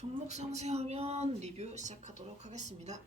종목 상세하면 리뷰 시작하도록 하겠습니다.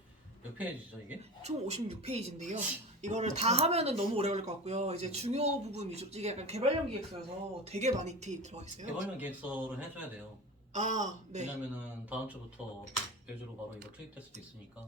몇 페이지죠 이게? 총 56페이지인데요. 이거를 다 하면은 너무 오래 걸릴 것 같고요. 이제 중요 부분 위주, 이게 약간 개발형 기획서여서 되게 많이 디테일 들어가 있어요. 개발용 기획서를 해줘야 돼요. 아, 네. 왜냐면은 다음 주부터 예주로 바로 이거 투입될 수도 있으니까.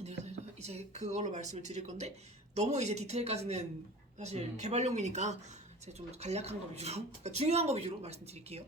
네, 그래서 이제 그걸로 말씀을 드릴 건데 너무 이제 디테일까지는 사실 음. 개발용이니까 제가 좀 간략한 거 위주로, 그러니까 중요한 거 위주로 말씀드릴게요.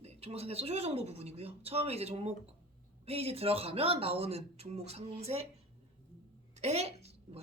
네, 종목 상세 소셜 정보 부분이고요. 처음에 이제 종목 페이지 들어가면 나오는 종목 상세의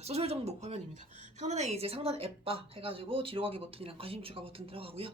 소셜 정보 화면입니다. 상단에 이제 상단 앱바 해가지고 뒤로 가기 버튼이랑 관심 추가 버튼 들어가고요.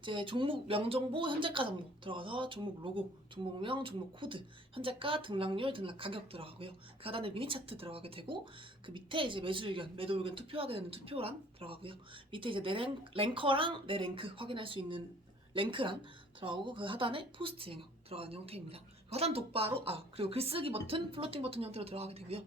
이제 종목명 정보, 현재가 정보 들어가서 종목 로고, 종목명, 종목 코드, 현재가, 등락률, 등락 가격 들어가고요. 그 하단에 미니 차트 들어가게 되고 그 밑에 이제 매수 의견, 매도 의견 투표하게 되는 투표란 들어가고요. 밑에 이제 내 랭커랑 내 랭크 확인할 수 있는 랭크란 들어가고 그 하단에 포스트 영역 들어가는 형태입니다. 하단 독바로 그리고 글쓰기 버튼, 플로팅 버튼 형태로 들어가게 되고요.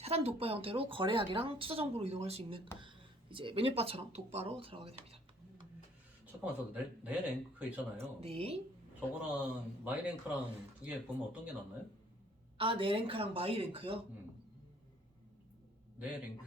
하단 독바 형태로 거래량이랑 투자 정보로 이동할 수 있는 이제 메뉴바처럼 독바로 들어가게 됩니다. 잠깐만 내 랭크 있잖아요. 네. 저거랑 마이 랭크랑 두 개 보면 어떤 게 낫나요? 아, 내 랭크랑 마이 랭크요? 내 랭크 내 랭크,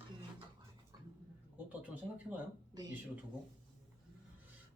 마이 랭크. 그것도 좀 생각해봐요. 네. 이슈로 두고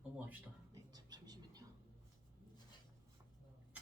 넘어갑시다. 네, 잠시만요.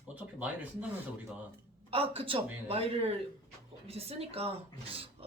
어차피 마이를 쓴다면서 우리가. 아, 그쵸. 네네. 마이를 밑에 쓰니까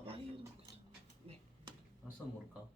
마이도 네. 안 쓰면 모를까.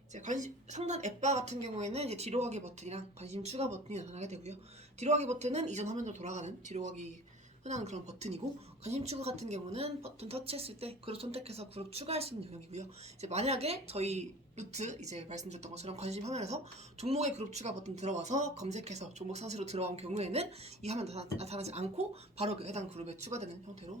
이제 상단 앱바 같은 경우에는 이제 뒤로 가기 버튼이랑 관심 추가 버튼이 나타나게 되고요. 뒤로 가기 버튼은 이전 화면으로 돌아가는 뒤로 가기 흔한 그런 버튼이고, 관심 추가 같은 경우는 버튼 터치했을 때 그룹 선택해서 그룹 추가할 수 있는 영역이고요. 이제 만약에 저희 루트 이제 말씀드렸던 것처럼 관심 화면에서 종목의 그룹 추가 버튼 들어와서 검색해서 종목 상세로 들어온 경우에는 이 화면 나타나지 않고 바로 그 해당 그룹에 추가되는 형태로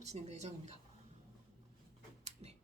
진행될 예정입니다. 네.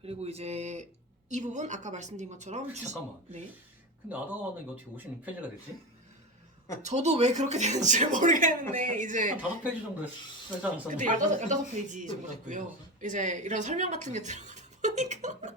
그리고 이제 이 부분 아까 말씀드린 것처럼 잠깐만. 네. 근데 아다가 이게 어떻게 56페이지가 됐지? 저도 왜 그렇게 되는지 잘 모르겠는데 이제 한 5페이지 정도 쓰지 않았었나? 그때 15페이지 정도 됐고요. 이제 이런 설명 같은 게 들어가다 보니까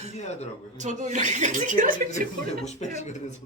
신기하더라고요. 저도 이렇게까지 길어질지 모르 몰랐어요. 50페이지가 돼서.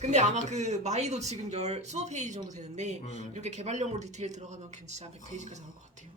근데 아마 그 마이도 지금 20페이지 정도 되는데 음. 이렇게 개발용으로 디테일 들어가면 진짜 100페이지까지 나올 것 같아요.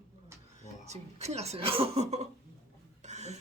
와. 지금 큰일 났어요.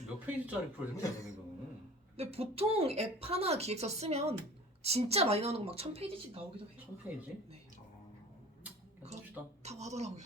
몇 페이지짜리 프로젝트야 되는 거는? 근데 보통 앱 하나 기획서 쓰면 진짜 많이 나오는 거 막 1000페이지씩 나오기도 해요. 1000페이지? 네. 해봅시다. 다고 하더라고요.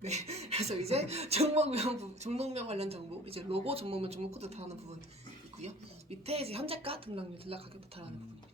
네, 그래서 이제 종목명 관련 정보, 이제 로고, 종목명, 종목 코드 나타나는 부분 있고요. 밑에 이제 현재가, 등락률, 등락 가격 나타나는 부분입니다.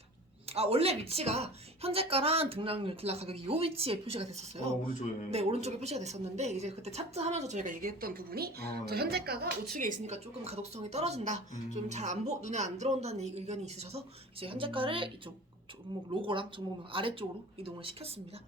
아, 원래 위치가 현재가랑 등락률, 등락 가격이 이 위치에 표시가 됐었어요. 오른쪽에. 네, 오른쪽에 표시가 됐었는데 이제 그때 차트 하면서 저희가 얘기했던 부분이 저 현재가가 우측에 있으니까 조금 가독성이 떨어진다, 좀 잘 눈에 안 들어온다는 의견이 있으셔서 이제 현재가를 이쪽 종목 로고랑 종목명 아래쪽으로 이동을 시켰습니다.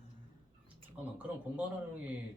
잠깐만, 그럼 공간활용이,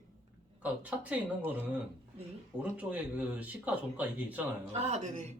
그러니까 차트에 있는 거는 네. 오른쪽에 그 시가 종가 이게 있잖아요. 아, 네네.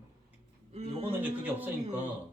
요거는 이제 그게 없으니까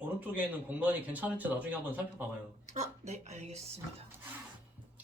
오른쪽에 있는 공간이 괜찮을지 나중에 한번 살펴봐봐요. 아, 네, 알겠습니다.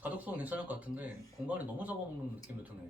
가독성은 괜찮을 것 같은데 공간이 너무 잡아먹는 느낌이 드네.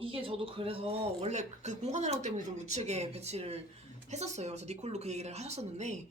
이게 저도 그래서 원래 그 공간 활용 때문에 좀 우측에 배치를 했었어요. 그래서 니콜로 그 얘기를 하셨었는데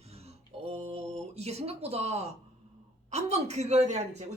이게 생각보다 한번 그거에 대한 이제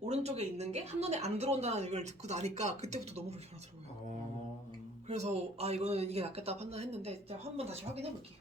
오른쪽에 있는 게 한눈에 안 들어온다는 얘기를 듣고 나니까 그때부터 너무 불편하더라고요. 그래서 이거는 이게 낫겠다 판단했는데 제가 한번 다시 확인해 볼게요.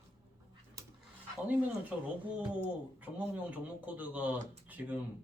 아니면 저 로고 종목명 종목 코드가 지금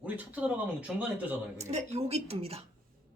우리 차트 들어가면 중간에 뜨잖아요. 그게. 근데 여기 뜹니다.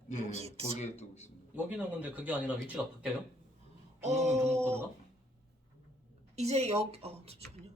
네, 여기 거기에 뜨고 있습니다. 여기는 근데 그게 아니라 위치가 바뀌어요? 종목명 종목 코드가? 이제 잠시만요.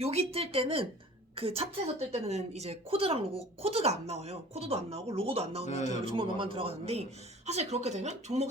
여기 뜰 때는 그 차트에서 뜰 때는 이제 코드랑 로고, 코드가 안 나와요. 코드도 안 나오고 로고도 안 나오는 형태로 종목명만 들어가는데 사실 그렇게 되면 종목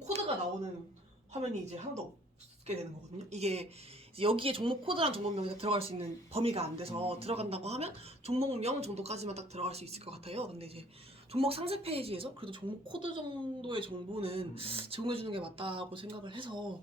코드가 나오는 화면이 이제 하나도 없게 되는 거거든요. 이게 이제 여기에 종목 코드랑 종목명이 들어갈 수 있는 범위가 안 돼서 들어간다고 하면 종목명 정도까지만 딱 들어갈 수 있을 것 같아요. 근데 이제 종목 상세 페이지에서 그래도 종목 코드 정도의 정보는 제공해주는 게 맞다고 생각을 해서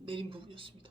내린 부분이었습니다.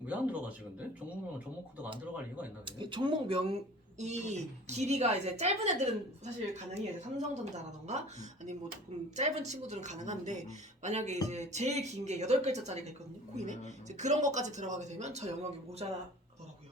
왜 안 들어가지 근데? 종목명은 종목 코드가 안 들어갈 이유가 있나 그게? 종목명이 길이가 이제 짧은 애들은 사실 가능해요. 이제 삼성전자라던가 아니면 뭐 조금 짧은 친구들은 가능한데 만약에 이제 제일 긴 게 8글자짜리가 있거든요. 코인에. 이제 그런 것까지 들어가게 되면 저 영역이 모자라더라고요.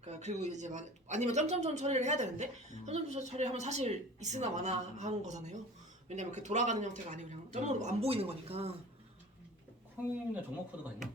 그러니까 그리고 이제 아니면 점점점 처리를 해야 되는데 점점점 처리하면 사실 있으나 마나 하는 거잖아요. 왜냐면 그 돌아가는 형태가 아니고 그냥 점으로 안 보이는 거니까. 코인에 종목 코드가 있나?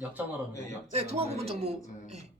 약자 말하는 거. 네, 약- 네, 통화 구분 정보. 네. 네.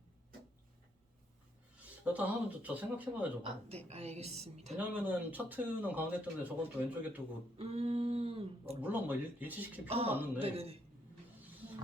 일단 한번 저 생각해봐요 저거. 아, 네, 알겠습니다. 왜냐면은 차트는 가운데 뜨는데 저건 또 왼쪽에 뜨고 물론 뭐 일치시킬 필요가 없는데 네네네.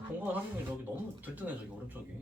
공간 활용이 저기 너무 들뜨네 저기 오른쪽이.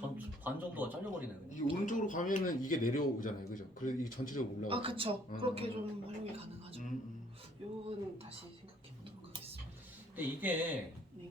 전 반 정도가 잘려버리네 그냥. 이 오른쪽으로 가면은 이게 내려오잖아요, 그죠? 그래서 이 전체적으로 올라가. 아, 그쵸. 그렇게 좀 활용이 가능하죠. 음. 요 부분은 다시 생각해 보도록 하겠습니다. 근데 이게 네.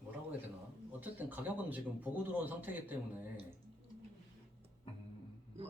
뭐라고 해야 되나? 어쨌든 가격은 지금 보고 들어온 상태이기 때문에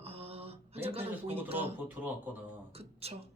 아, 메인 현재가는 페이지에서 보고 보이니까. 들어왔거나. 그쵸.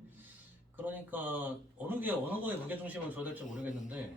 그러니까 어느 거에 무게 중심을 둬야 될지 모르겠는데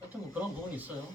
하여튼 뭐 그런 부분이 있어요.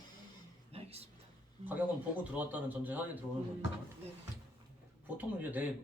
알겠습니다. 가격은 보고 들어왔다는 전제하에 들어오는 거니까. 네. 보통 이제 내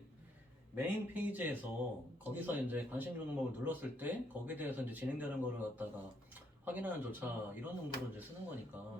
메인 페이지에서 거기서 이제 관심 종목을 눌렀을 때 거기에 대해서 이제 진행되는 거를 갖다가 확인하는 절차 이런 정도로 이제 쓰는 거니까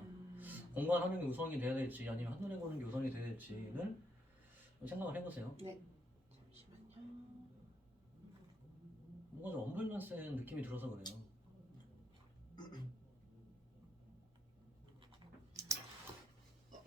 공간 활용이 우선이 돼야 될지 아니면 한눈에 보는 게 우선이 돼야 될지는 생각을 해보세요. 네. 잠시만요. 뭔가 좀 언밸런스한 느낌이 들어서 그래요.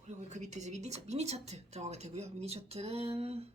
그리고 그 밑에 이제 미니 차트 들어가게 되고요. 미니 차트는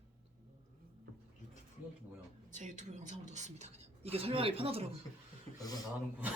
이건 또 뭐야? 제 유튜브 영상을 넣었습니다. 그냥 이게 설명하기 편하더라고요. 별건 다 하는구나.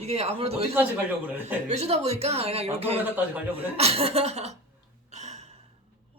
이게 아무래도 어디까지 가려고 그래? 외주다 보니까 그냥 이렇게. 안동에서까지 가려고 그래?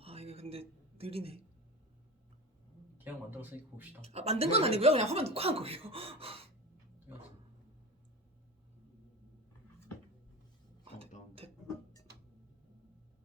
아, 이게 근데 느리네. 계약 만들었으니까 봅시다. 아, 만든 건 아니고요. 그냥 화면 놓고 한 거예요.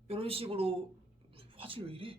이런 식으로 화질 왜 이래?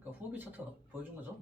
그러니까 후비 차트 보여준 거죠?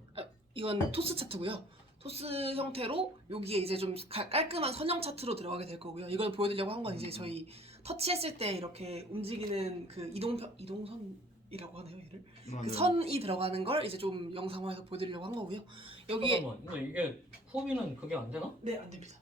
이건 토스 차트고요. 토스 형태로 여기에 이제 좀 깔끔한 선형 차트로 들어가게 될 거고요. 이걸 보여드리려고 한 건 이제 저희 터치했을 때 이렇게 움직이는 그 이동선이라고 하나요, 얘를? 그 선이 들어가는 걸 이제 좀 영상화해서 보여드리려고 한 거고요. 여기에 잠깐만, 근데 이게 후비는 그게 안 되나? 네, 안 됩니다.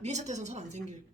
미니 차트에서는 선 안 생길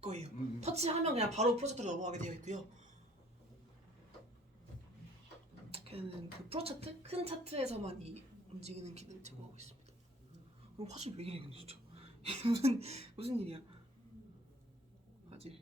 거예요. 터치하면 그냥 바로 프로젝트로 넘어가게 되어 있고요. 걔는 그 프로 차트? 큰 차트에서만 이 움직이는 기능 제공하고 있습니다. 그럼 화질 왜 이래 근데 진짜 무슨 일이야? 화질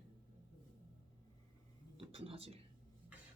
높은 화질.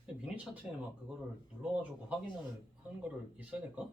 근데 미니 차트에 막 그거를 눌러가지고 확인을 하는 거를 있어야 될까?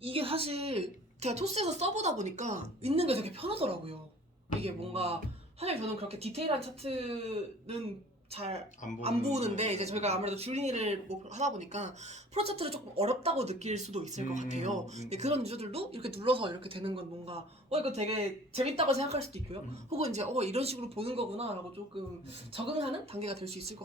이게 사실 제가 토스에서 써보다 보니까 있는 게 되게 편하더라고요. 이게 뭔가 사실 저는 그렇게 디테일한 차트는 잘 안 보는데 이제 저희가 아무래도 줄리니를 뭐 하다 보니까 프로 차트를 조금 어렵다고 느낄 수도 있을 것 같아요. 근데 그런 유저들도 이렇게 눌러서 이렇게 되는 건 뭔가 이거 되게 재밌다고 생각할 수도 있고요. 혹은 이제 이런 식으로 보는 거구나 라고 조금 적응하는 단계가 될 수 있을 것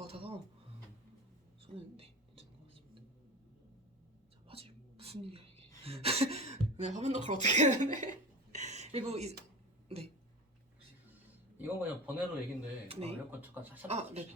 같아서 저는 네, 괜찮은 것 같습니다. 자, 화질 무슨 일이야 이게. 왜 화면 녹화를 어떻게 했는데. 그리고 네. 이건 그냥 번외로 얘긴데 네. 에어컨 잠깐 살짝 아, 네.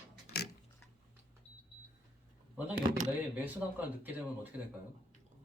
만약에 여기 내 매수 단가를 넣게 되면 어떻게 될까요?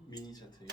미니 차트요?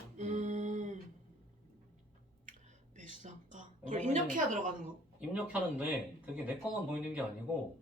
매수단가 그걸 입력해야 들어가는 거. 입력하는데 그게 내 것만 보이는 게 아니고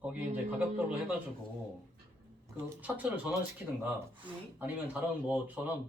거기 이제 가격별로 해가지고 그 차트를 전환시키든가 네. 아니면 다른 뭐 전환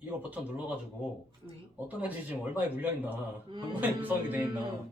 이거 버튼 눌러가지고 네. 어떤 애들이 지금 얼마에 물려있나 얼마에 구성이 돼있나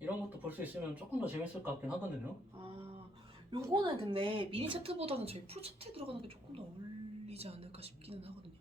이런 것도 볼 수 있으면 조금 더 재밌을 것 같긴 하거든요. 아, 요거는 근데 미니 차트보다는 저희 풀 차트에 들어가는 게 조금 더 어울리지 않을까 싶기는 하거든요.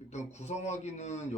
일단 구성하기는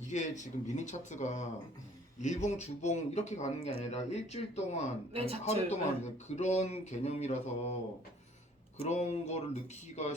이게 지금 미니 차트가 일봉 주봉 이렇게 가는 게 아니라 일주일 동안 네, 아니, 차트. 하루 동안 그런 개념이라서 그런 거를 넣기가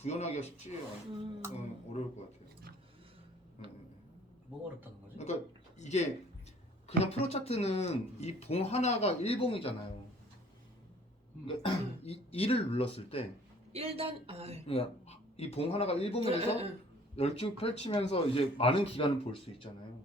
구현하기가 쉽지 어려울 것 같아요. 뭐가 어렵다는 거지? 그러니까 이게 그냥 프로 차트는 이 봉 하나가 1봉이잖아요. 그러니까 이를 눌렀을 때 1단 네. 그러니까 이 봉 하나가 1봉이라서 네. 10줄 펼치면서 이제 많은 기간을 볼 수 있잖아요.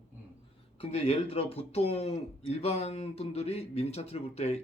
근데 예를 들어 보통 일반 분들이 미니 차트를 볼 때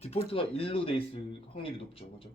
디폴트가 1로 돼 있을 확률이 높죠, 그죠?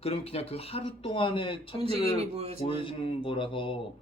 그럼 그냥 그 하루 동안의 차트를 움직임이 보여지는 거라서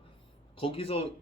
거기서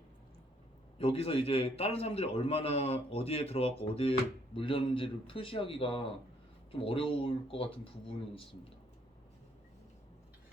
여기서 이제 다른 사람들이 얼마나 어디에 들어갔고 어디에 물렸는지를 표시하기가 좀 어려울 것 같은 부분이 있습니다.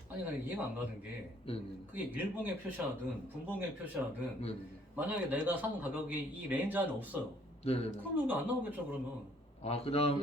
아니 나 이해가 안 가는 게 네네. 그게 일봉에 표시하든 분봉에 표시하든 네네. 만약에 내가 산 가격이 이 레인지 안에 없어요. 네네. 그럼 여기 안 나오겠죠 그러면. 아 그다음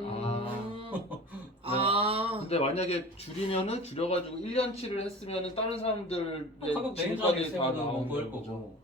근데 만약에 줄이면은 줄여가지고 1년치를 했으면은 다른 사람들의 가격 레인지 안에 지금까지 다 있으면 나온 보일 거죠. 거고.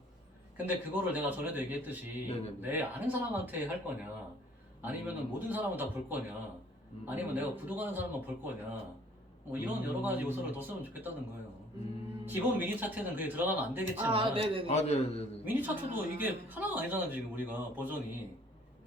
근데 그거를 내가 전에도 얘기했듯이 네네네. 내 아는 사람한테 할 거냐 아니면은 모든 사람은 다 볼 거냐 아니면 내가 구독하는 사람만 볼 거냐 뭐 이런 여러 가지 요소를 뒀으면 좋겠다는 거예요. 기본 미니 차트는 그게 들어가면 안 되겠지만 아, 네네네. 아 네네네. 미니 차트도 이게 하나가 아니잖아 지금 우리가 버전이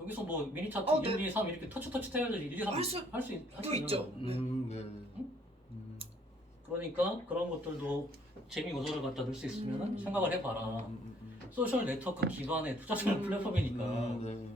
여기서 뭐 미니 차트 어, 1, 2, 3 이렇게 터치 해야지 1, 2, 3 할 수- 할수 또 있죠. 있는 거고. 네. 응? 그러니까 그런 것들도 재미 요소를 갖다 넣을 수 있으면 생각을 해봐라. 소셜 네트워크 기반의 투자하는 플랫폼이니까 네.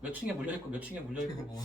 몇 층에 물려있고 몇 층에 물려있고 뭐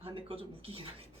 아, 근데 그거 좀 웃기긴 하겠다.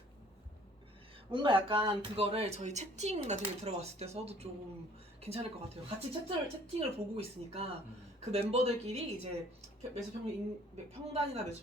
뭔가 약간 그거를 저희 채팅 같은 데 들어갔을 때 써도 좀 괜찮을 것 같아요. 같이 채팅을 보고 있으니까 그 멤버들끼리 이제 매수 평단이나 매수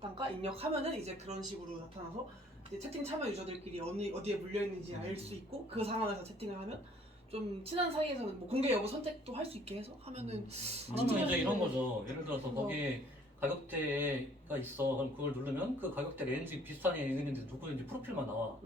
단가 입력하면은 이제 그런 식으로 나타나서 이제 채팅 참여 유저들끼리 어디에 물려 있는지 알 수 있고 그 상황에서 채팅을 하면 좀 친한 사이에서는 뭐 공개 여부 선택도 할 수 있게 해서 하면은 그러면 이제 이런 거죠. 예를 들어서 거기에 가격대가 있어. 그럼 그걸 누르면 그 가격대 렌즈 비슷한 애 있는지 누구인지 프로필만 나와.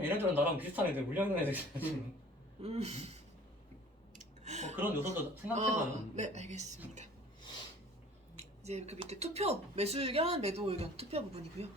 얘네들은 나랑 비슷한 애들 물려있는 애들이지. 뭐 그런 요소도 생각해봐요. 네, 알겠습니다. 이제 그 밑에 투표, 매수 의견, 매도 의견 투표 부분이고요.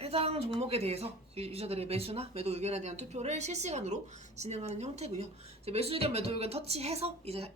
해당 종목에 대해서 유저들의 매수나 매도 의견에 대한 투표를 실시간으로 진행하는 형태고요. 이제 매수 의견, 매도 의견 터치해서 이제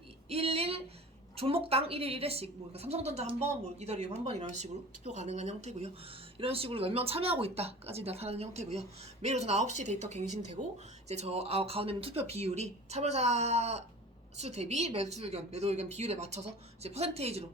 종목당 1일 1회씩 뭐 그러니까 삼성전자 한 번, 뭐 이더리움 한 번 이런 식으로 투표 가능한 형태고요. 이런 식으로 몇 명 참여하고 있다까지 나타나는 형태고요. 매일 오전 9시 데이터 갱신되고 이제 가운데 있는 투표 비율이 참여자 수 대비 매수 의견, 매도 의견 비율에 맞춰서 이제 퍼센테이지로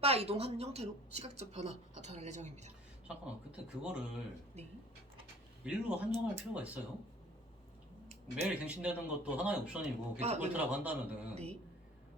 바 이동하는 형태로 시각적 변화 나타날 예정입니다. 잠깐만, 근데 그거를 네. 일로 한정할 필요가 있어요? 매일 갱신되는 것도 하나의 옵션이고 그게 아, 디폴트라고 한다면은 네.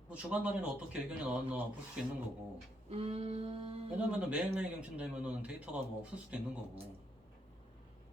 뭐 주간 단위는 어떻게 의견이 나왔나 볼 수 있는 거고 왜냐면은 매일매일 갱신되면은 데이터가 뭐 없을 수도 있는 거고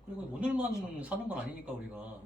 그리고 오늘만 사는 건 아니니까 우리가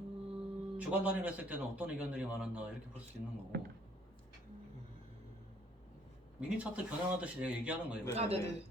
주간 단위로 했을 때는 어떤 의견들이 많았나 이렇게 볼 수 있는 거고 미니 차트 겨냥하듯이 내가 얘기하는 거예요. 네. 아, 네네.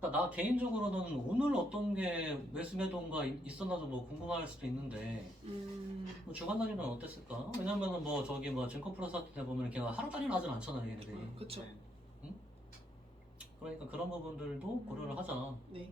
그러니까 나 개인적으로는 오늘 어떤 게 매수 매도인가 있었나도 뭐 궁금할 수도 있는데 뭐 주간 단위는 어땠을까? 왜냐면은 뭐 저기 뭐 증권 플러스 같은 데 보면 그냥 하루 단위로 하진 않잖아요 얘네들이. 그쵸. 그러니까 그런 부분들도 고려를 하자. 네.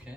오케이.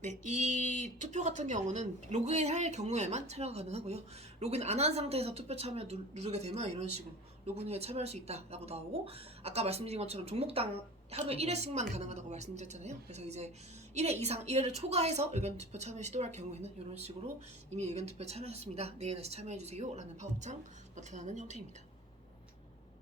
네, 이 투표 같은 경우는 로그인 할 경우에만 참여가 가능하고요. 로그인 안 한 상태에서 투표 참여 누르게 되면 이런 식으로 로그인 후에 참여할 수 있다라고 나오고 아까 말씀드린 것처럼 종목당 하루에 1회씩만 가능하다고 말씀드렸잖아요. 그래서 이제 1회 이상, 1회를 초과해서 의견 투표 참여 시도할 경우에는 이런 식으로 이미 의견 투표 참여하셨습니다. 내일 다시 참여해주세요 라는 팝업창 나타나는 형태입니다.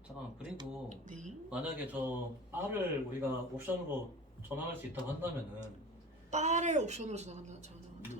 잠깐만 그리고 네. 만약에 저 R을 우리가 옵션으로 전환할 수 있다고 한다면은 바를 옵션으로 전환한다.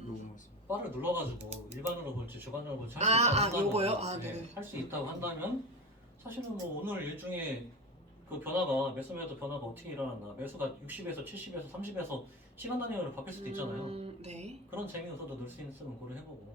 요거 맞습니다. 바를 눌러가지고 일반으로 볼지 주간으로 볼지 할 수 아, 있다고 한다면 요거요? 아, 네네. 할 수 있다고 한다면 사실은 뭐 오늘 일중에 그 변화가 매수 매도 변화가 어떻게 일어났나 매수가 60에서 70에서 30에서 시간 단위로 바뀔 수도 있잖아요. 네. 그런 재미 요소도 넣을 수 있으면 고려해보고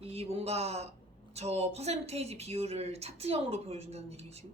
이 뭔가 저 퍼센테이지 비율을 차트형으로 보여준다는 얘기지?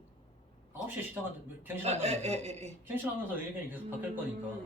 9시에 시작한 아, 갱신한다면서 에에에에. 갱신하면서 의견이 계속 바뀔 거니까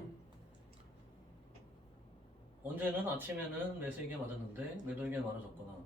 언제는 아침에는 매수 의견이 맞았는데 매도 의견이 많아졌거나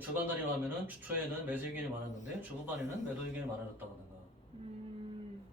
주간 단위로 하면은 주초에는 매수 의견이 많았는데 주 후반에는 매도 의견이 많아졌다거나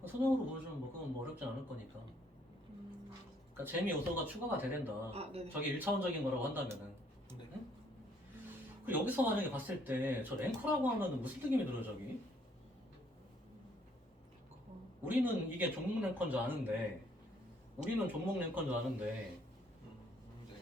선형으로 보여주면 뭐 그건 뭐 어렵진 않을 거니까 그러니까 재미 요소가 추가가 돼야 된다. 아, 네네. 저게 1차원적인 거라고 한다면은 네. 응? 그리고 여기서 만약에 봤을 때 저 랭커라고 하면은 무슨 느낌이 들어요 저기? 우리는 이게 종목 랭커인 줄 아는데 우리는 종목 랭커인 줄 아는데 네.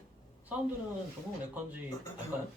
사람들은 종목 랭커인지 알까요?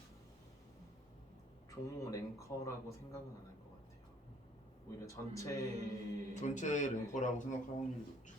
종목 랭커라고 생각은 안 할 것 같아요. 오히려 전체 전체 랭커라고 생각하는 확률이 높죠.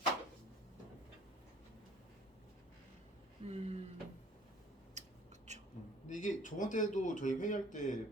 그쵸. 근데 이게 저번 때도 저희 회의할 때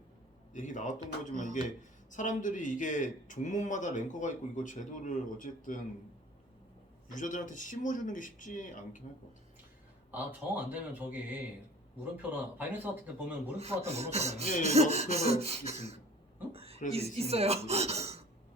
얘기 나왔던 거지만 아. 이게 사람들이 이게 종목마다 랭커가 있고 이거 제도를 어쨌든 유저들한테 심어주는 게 쉽지 않긴 할 것 같아요. 아, 정 안 되면 저기 물음표나 바이낸스 같은 데 보면 물음표 같은 거 넣어놓잖아요. 예, 그래서 있습니다. 응? 그래서 있어요.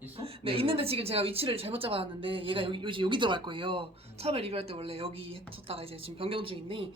있어? 네, 네. 있는데 지금 제가 위치를 잘못 잡아놨는데 얘가 여기 들어갈 거예요. 음. 처음에 리뷰할 때 원래 여기 했었다가 이제 지금 변경 중인데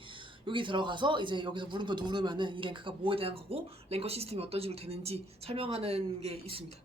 여기 들어가서 이제 여기서 물음표 누르면은 이 랭크가 뭐에 대한 거고 랭커 시스템이 어떤 식으로 되는지 설명하는 게 있습니다.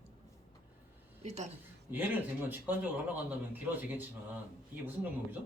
일단은 예를 들면 직관적으로 하려고 한다면 길어지겠지만 이게 무슨 종목이죠?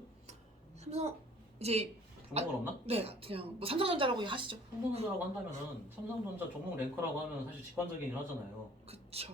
삼성 이제 종목은 없나? 네 그냥 뭐 삼성전자라고 하시죠. 삼성전자라고 한다면은 삼성전자 종목 랭커라고 하면 사실 직관적이긴 하잖아요. 그쵸.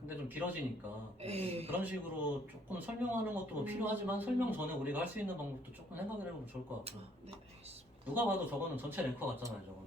근데 좀 길어지니까 에 그런 식으로 조금 설명하는 것도 뭐 필요하지만 설명 전에 우리가 할 수 있는 방법도 조금 생각을 해보면 좋을 것 같고. 네 알겠습니다. 누가 봐도 저거는 전체 랭커 같잖아요, 저거는.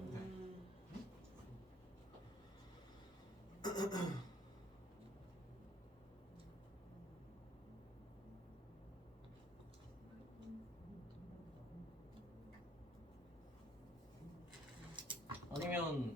아니면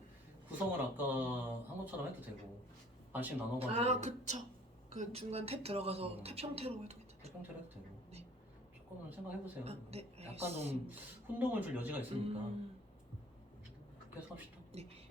구성을 아까 한 것처럼 해도 되고 반씩 나눠가지고 아 그쵸. 그 중간 탭 들어가서 탭 형태로 해도 괜찮아요. 형태로 해도 되고 네. 조금은 생각해보세요. 아, 네, 약간 좀 혼동을 줄 여지가 있으니까 음. 그렇게 해서 합시다.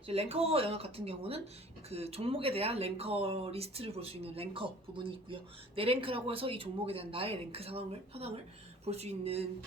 이제 랭커 영역 같은 경우는 그 종목에 대한 랭커 리스트를 볼 수 있는 랭커 부분이 있고요. 내 랭크라고 해서 이 종목에 대한 나의 랭크 상황을 현황을 볼 수 있는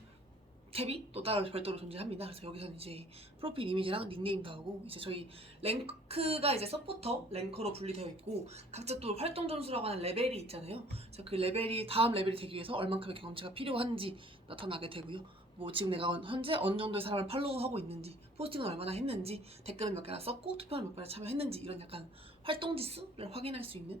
탭이 또 따로 별도로 존재합니다. 그래서 여기서는 이제 프로필 이미지랑 닉네임 나오고 이제 저희 랭크가 이제 서포터 랭커로 분리되어 있고 각자 또 활동 점수라고 하는 레벨이 있잖아요. 그래서 그 레벨이 다음 레벨이 되기 위해서 얼만큼의 경험치가 필요한지 나타나게 되고요. 뭐 지금 내가 현재 어느 정도의 사람을 팔로우하고 있는지, 포스팅은 얼마나 했는지, 댓글은 몇 개나 썼고 투표는 몇 개나 참여했는지 이런 약간 활동 지수를 확인할 수 있는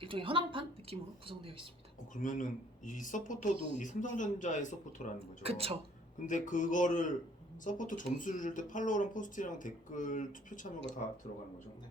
일종의 현황판 느낌으로 구성되어 있습니다. 그러면은 이 서포터도 이 삼성전자의 서포터라는 거죠. 그쵸? 근데 그거를 서포터 점수를 줄 때 팔로우랑 포스트랑 댓글 투표 참여가 다 들어가는 거죠. 네.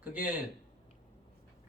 그게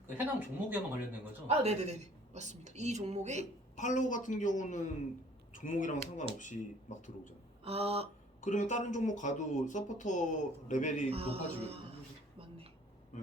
그 해당 종목에만 관련된 거죠? 아 네네네 맞습니다. 이 종목에 팔로우 같은 경우는 종목이랑 상관없이 막 들어오잖아요. 아 그러면 다른 종목 가도 서포터 레벨이 아, 높아지거든요. 맞네. 네.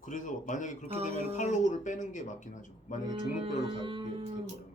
그래서 만약에 그렇게 아. 되면 팔로우를 빼는 게 맞긴 하죠. 만약에 종목별로 가게 될 거라면.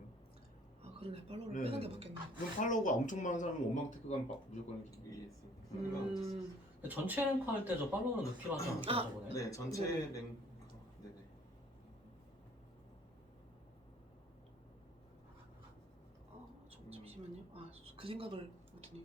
아 그러네 팔로우를 네. 빼는 게 맞겠네. 그럼 팔로우가 엄청 많은 사람은 원망 테크 가면 막 무조건 위에 음, 근데 전체 랭커 할 때 저 팔로우는 넣기로 하지 않았어요, 아, 저번에? 네, 전체 네. 랭크. 네네. 잠시만요. 아 그 생각을 못했네요.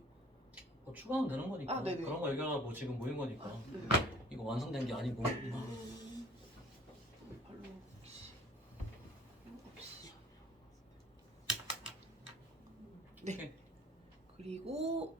뭐 추가하면 되는 거니까 아, 네네. 그런 거 얘기하고 지금 모인 거니까 네. 이거 완성된 게 아니고 팔로우 없이. 네. 그리고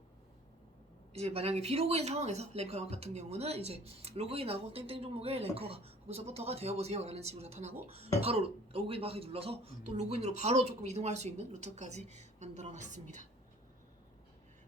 이제 만약에 비로그인 상황에서 랭커 같은 경우는 이제 로그인하고 땡땡 종목의 랭커가 혹은 서포터가 되어보세요 라는 식으로 나타나고 바로 로그인 바퀴 눌러서 또 로그인으로 바로 조금 이동할 수 있는 루트까지 만들어놨습니다.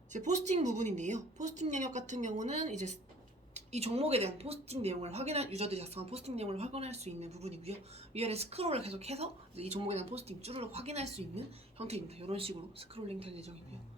이제 포스팅 부분인데요. 포스팅 영역 같은 경우는 이제 이 종목에 대한 포스팅 내용을 확인한 유저들이 작성한 포스팅 내용을 확인할 수 있는 부분이고요. 위아래 스크롤을 계속해서 이 종목에 대한 포스팅 쭈르륵 확인할 수 있는 형태입니다. 이런 식으로 스크롤링 될 예정이고요.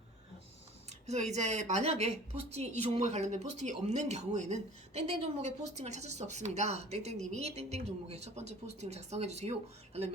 그래서 이제 만약에 이 종목에 관련된 포스팅이 없는 경우에는 땡땡 종목의 포스팅을 찾을 수 없습니다. 땡땡님이 땡땡 종목의 첫 번째 포스팅을 작성해주세요 라는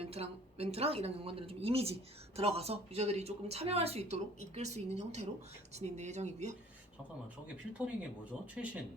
멘트랑 이런 연관되는 좀 이미지 들어가서 유저들이 조금 참여할 수 있도록 이끌 수 있는 형태로 진행될 예정이고요. 잠깐만 저게 필터링이 뭐죠? 최신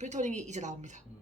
필터링이 이제 나옵니다. 음,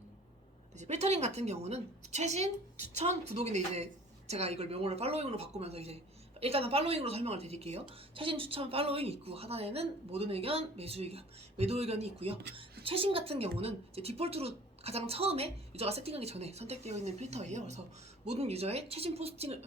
이제 필터링 같은 경우는 최신, 추천, 구독인데 이제 제가 이걸 명호를 팔로잉으로 바꾸면서 이제 일단은 팔로잉으로 설명을 드릴게요. 최신, 추천, 팔로잉 있고 하단에는 모든 의견, 매수 의견, 매도 의견이 있고요. 최신 같은 경우는 이제 디폴트로 가장 처음에 유저가 세팅하기 전에 선택되어 있는 필터예요. 그래서 모든 유저의 최신 포스팅을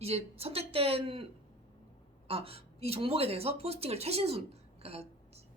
이제 선택된 이 종목에 대해서 포스팅을 최신순, 그러니까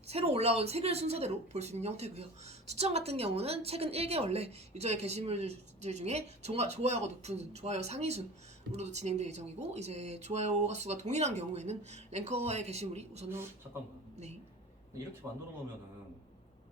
새로 올라온 색을 순서대로 볼 수 있는 형태고요. 추천 같은 경우는 최근 1개월 내 유저의 게시물들 중에 좋아요가 높은 순, 좋아요 상위 순으로도 진행될 예정이고 이제 좋아요 수가 동일한 경우에는 랭커의 게시물이 우선 잠깐만 네. 이렇게 만들어 놓으면은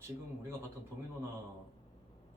지금 우리가 봤던 도미노나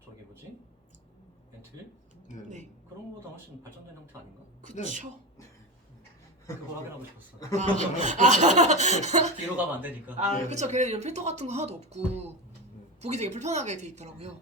저기 뭐지? 엔트빌? 네. 네. 그런 거보다 훨씬 발전된 형태 아닌가? 그쵸. 그걸 확인하고 싶었어. 아, 뒤로 가면 안 되니까. 아 네. 그쵸. 걔네 이런 필터 같은 거 하나도 없고 보기 되게 불편하게 돼 있더라고요.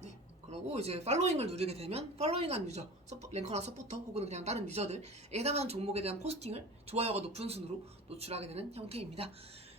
네. 그리고 이제 팔로잉을 누르게 되면 팔로잉한 유저, 랭커나 서포터 혹은 그냥 다른 유저들에 해당하는 종목에 대한 포스팅을 좋아요가 높은 순으로 노출하게 되는 형태입니다.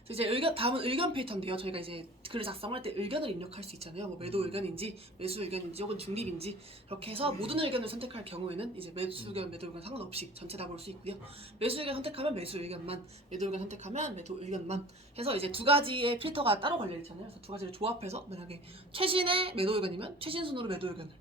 그래서 이제 다음은 의견 필터인데요. 저희가 이제 글을 작성할 때 의견을 입력할 수 있잖아요. 뭐 매도 의견인지 매수 의견인지 혹은 중립인지 그렇게 해서 모든 의견을 선택할 경우에는 이제 매수 의견, 매도 의견 상관없이 전체 다 볼 수 있고요. 매수 의견 선택하면 매수 의견만, 매도 의견 선택하면 매도 의견만 해서 이제 두 가지의 필터가 따로 걸려 있잖아요. 그래서 두 가지를 조합해서 만약에 최신의 매도 의견이면 최신 순으로 매도 의견을,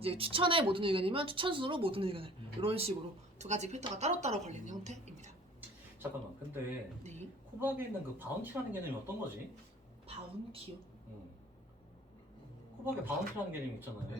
이제 추천의 모든 의견이면 추천 순으로 모든 의견을 이런 식으로 두 가지 필터가 따로따로 걸리는 형태입니다. 잠깐만. 근데 네. 코박에 있는 그 바운티라는 개념이 어떤 거지? 바운티요? 코박에 바운티라는 개념이 있잖아요. 네.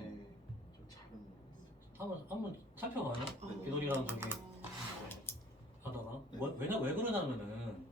좀 잘은 모르겠어요. 한번 살펴봐요. 어. 비돌이랑 저기 하다가 왜 그러냐면은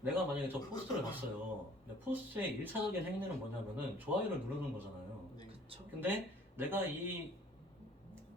내가 만약에 저 포스트를 봤어요. 근데 포스트의 1차적인 행위는 뭐냐면은 좋아요를 누르는 거잖아요. 네. 그쵸. 근데 내가 이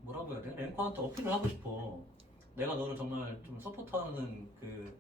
뭐라고 해야 돼? 랭커한테 어필을 하고 싶어. 내가 너를 정말 좀 서포트하는 그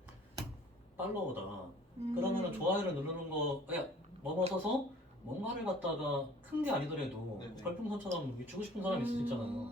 팔로워다. 그러면은 좋아요를 누르는 거에 넘어서서 뭔가를 갖다가 큰 게 아니더라도 네네. 별풍선처럼 주고 싶은 사람이 있을 수 있잖아요.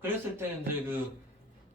그랬을 때 이제 그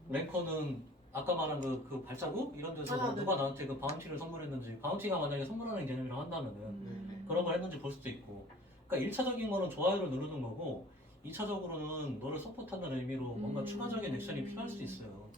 랭커는 아까 말한 그 발자국 이런 데서 아, 네. 누가 나한테 그 바운티를 선물했는지, 바운티가 만약에 선물하는 개념이라고 한다면은 네네. 그런 걸 했는지 볼 수도 있고. 그러니까 1차적인 거는 좋아요를 누르는 거고 2차적으로는 너를 서포트하는 의미로 뭔가 추가적인 액션이 필요할 수 있어요.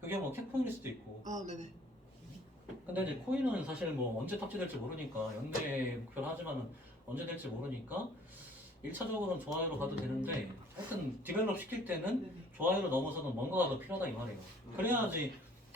그게 뭐 캡코인일 수도 있고. 아 네네. 근데 이제 코인은 사실 뭐 언제 탑재될지 모르니까 연계 목표를 하지만은 언제 될지 모르니까 1차적으로는 좋아요로 가도 되는데 하여튼 디벨롭 시킬 때는 네네. 좋아요를 넘어서는 뭔가가 더 필요하다 이 말이에요. 그래야지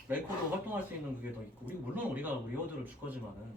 랭커도 활동할 수 있는 그게 더 있고 물론 우리가 리워드를 줄 거지만은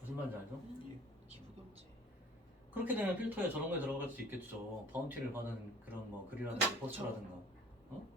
무슨 말인지 알죠? 기부 경제. 그렇게 되면 필터에 저런 거에 들어갈 수 있겠죠. 바운티를 받은 그런 뭐 글이라든가 그쵸. 포스트라든가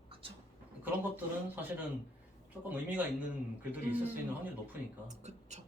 그쵸. 그런 것들은 사실은 조금 의미가 있는 글들이 있을 수 있는 확률이 높으니까 그쵸.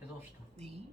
계속 합시다. 네.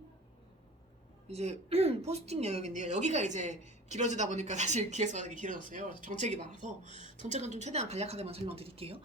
이제 포스팅 영역인데요. 여기가 이제 길어지다 보니까 사실 기획서가 되게 길어졌어요. 그래서 정책이 많아서 정책은 좀 최대한 간략하게만 설명드릴게요.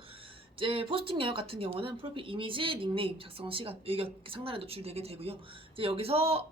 이제 포스팅 영역 같은 경우는 프로필 이미지, 닉네임, 작성 시간, 의견 이렇게 상단에 노출되게 되고요. 이제 여기서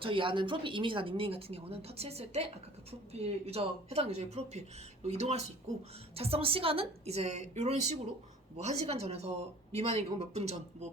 저희 아는 프로필 이미지나 닉네임 같은 경우는 터치했을 때 아까 그 프로필 해당 유저의 프로필로 이동할 수 있고, 작성 시간은 이제 이런 식으로 뭐 1시간 전에서 미만인 경우 몇 분 전, 뭐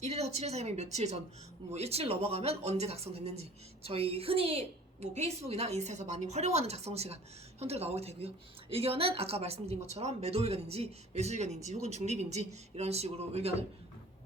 1일에서 7일 사이면 며칠 전, 뭐 일주일 넘어가면 언제 작성됐는지 저희 흔히 뭐 페이스북이나 인스타에서 많이 활용하는 작성 시간 형태로 나오게 되고요. 의견은 아까 말씀드린 것처럼 매도 의견인지 매수 의견인지 혹은 중립인지 이런 식으로 의견을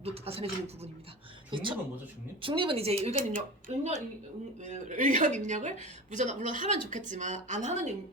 나타내주는 부분입니다. 중립은 뭐죠, 중립? 중립은 이제 의견 입력을 물론 하면 좋겠지만 안 하는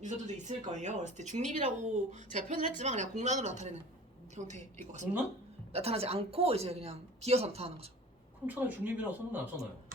유저들도 있을 거예요. 그랬을 때 중립이라고 제가 표현을 했지만 그냥 공란으로 나타내는 형태일 것 같습니다. 공란? 나타나지 않고 이제 그냥 비어서 나타나는 거죠. 그럼 차라리 중립이라고 써놓은 게 낫잖아요.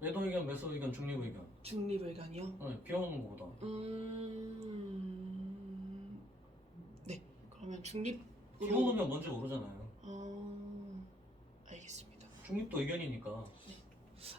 매도 의견, 매수 의견, 중립 의견. 중립 의견이요? 비워놓는 거보다. 네. 그러면 중립으로. 비워놓으면 뭔지 모르잖아요. 알겠습니다. 중립도 의견이니까.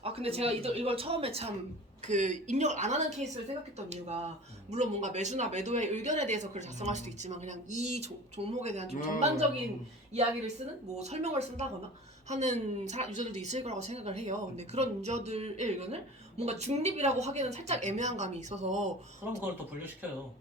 아 근데 제가 이걸 처음에 참 그 입력을 안 하는 케이스를 생각했던 이유가 물론 뭔가 매수나 매도의 의견에 대해서 글을 작성할 수도 있지만 그냥 이 종목에 대한 좀 전반적인 이야기를 쓰는 뭐 설명을 쓴다거나 하는 유저들도 있을 거라고 생각을 해요. 근데 그런 유저들의 의견을 뭔가 중립이라고 하기에는 살짝 애매한 감이 있어서 그럼 그걸 또 분류시켜요.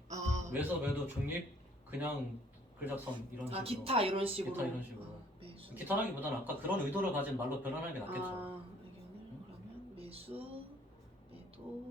매수, 매도, 중립, 그냥 글 작성 이런 식으로. 기타 이런 식으로. 기타 이런 식으로. 매수. 기타라기보다는 아까 그런 의도를 가진 말로 표현하는 게 낫겠죠. 의견을 그러면 매수, 매도,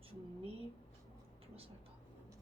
중립, 플러스 알파.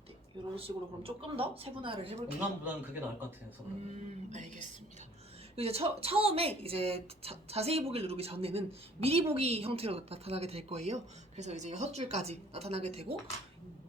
네, 이런 식으로 그럼 조금 더 세분화를 해볼게요. 공란보다는 그게 나을 것 같아서. 알겠습니다. 그리고 이제 처음에 이제 자세히 보기를 누르기 전에는 미리 보기 형태로 나타나게 될 거예요. 그래서 이제 6줄까지 나타나게 되고,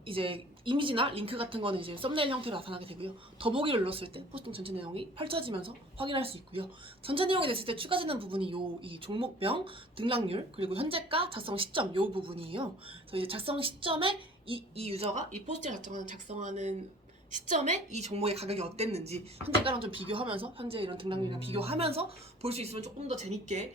이제 이미지나 링크 같은 거는 이제 썸네일 형태로 나타나게 되고요. 더보기를 눌렀을 때 포스팅 전체 내용이 펼쳐지면서 확인할 수 있고요. 전체 내용이 됐을 때 추가되는 부분이 이 종목명, 등락률, 그리고 현재가, 작성 시점 요 부분이에요. 그래서 이제 작성 시점에 이 유저가 이 포스팅을 작성하는 시점에 이 종목의 가격이 어땠는지 현재가랑 좀 비교하면서 현재 이런 등락률이랑 비교하면서 볼 수 있으면 조금 더 재밌게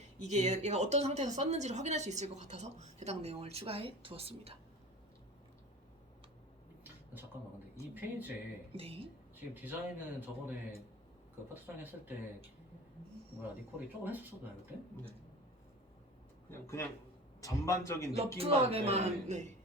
이게 얘가 어떤 상태에서 썼는지를 확인할 수 있을 것 같아서 해당 내용을 추가해 두었습니다. 잠깐만, 근데 이 페이지에 네. 지금 디자인은 저번에 그 파트장 했을 때 니콜이 조금 했었었나요 그때? 네. 그냥 전반적인 느낌만. 러프하게만. 네. 네.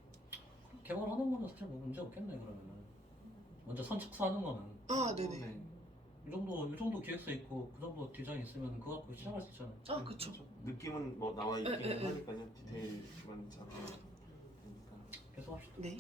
개발하는 거는 사실 뭐 문제 없겠네 그러면은. 먼저 선착순하는 거는 아 네네. 네. 이 정도 기획서 있고 그 정도 디자인 있으면 그거 갖고 시작할 수 있잖아요. 아 그쵸. 느낌은 뭐 나와 있긴 네, 네, 하니까요. 디테일만 잡으면 되니까. 계속 합시다. 네.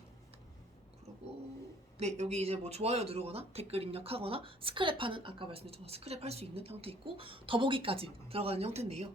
그리고 네 여기 이제 뭐 좋아요 누르거나 댓글 입력하거나 스크랩하는 아까 말씀드렸던 스크랩할 수 있는 형태 있고 더보기까지 들어가는 형태인데요.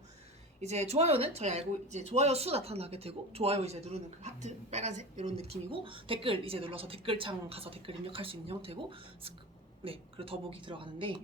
이제 좋아요는 저희 알고 이제 좋아요 수 나타나게 되고 좋아요 이제 누르는 그 하트 빨간색 이런 느낌이고 댓글 이제 눌러서 댓글창 가서 댓글 입력할 수 있는 형태고 네 그리고 더보기 들어가는데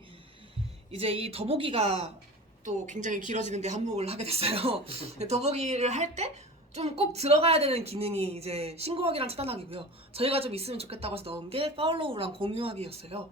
이제 이 더보기가 또 굉장히 길어지는데 한몫을 하게 됐어요. 더보기를 할 때 좀 꼭 들어가야 되는 기능이 이제 신고하기랑 차단하기고요. 저희가 좀 있으면 좋겠다고 해서 넣은 게 팔로우랑 공유하기였어요.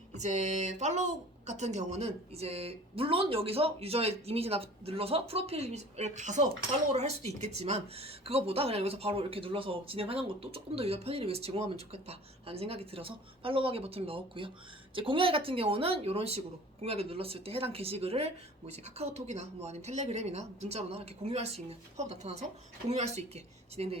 이제 팔로우 같은 경우는 이제 물론 여기서 유저의 이미지나 눌러서 프로필 이미지를 가서 팔로우를 할 수도 있겠지만 그거보다 그냥 여기서 바로 이렇게 눌러서 진행하는 것도 조금 더 유저 편의를 위해서 제공하면 좋겠다라는 생각이 들어서 팔로우하기 버튼을 넣었고요. 이제 공유하기 같은 경우는 이런 식으로 공유하기 눌렀을 때 해당 게시글을 뭐 이제 카카오톡이나 뭐 아니면 텔레그램이나 문자로나 이렇게 공유할 수 있는 팝 나타나서 공유할 수 있게 진행될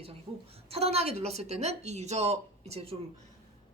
예정이고 차단하기 눌렀을 때는 이 유저 이제 좀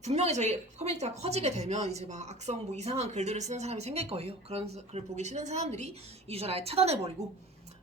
분명히 저희 커뮤니티가 커지게 되면 이제 막 악성 뭐 이상한 글들을 쓰는 사람이 생길 거예요. 그런 글을 보기 싫은 사람들이 이 유저를 아예 차단해버리고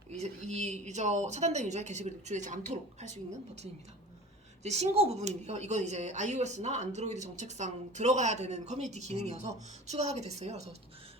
이제 이 유저 차단된 유저의 게시글이 노출되지 않도록 할 수 있는 버튼입니다. 이제 신고 부분인데요. 이건 이제 iOS나 안드로이드 정책상 들어가야 되는 커뮤니티 기능이어서 추가하게 됐어요. 그래서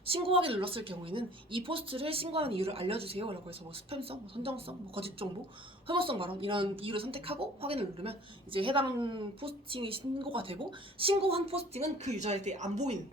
신고하기 눌렀을 경우에는 이 포스트를 신고하는 이유를 알려주세요 라고 해서 뭐 스팸성, 뭐 선정성, 뭐 거짓 정보, 혐오성 발언 이런 이유를 선택하고 확인을 누르면 이제 해당 포스팅이 신고가 되고 신고한 포스팅은 그 유저한테 안 보이는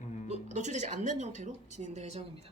노출되지 않는 형태로 진행될 예정입니다.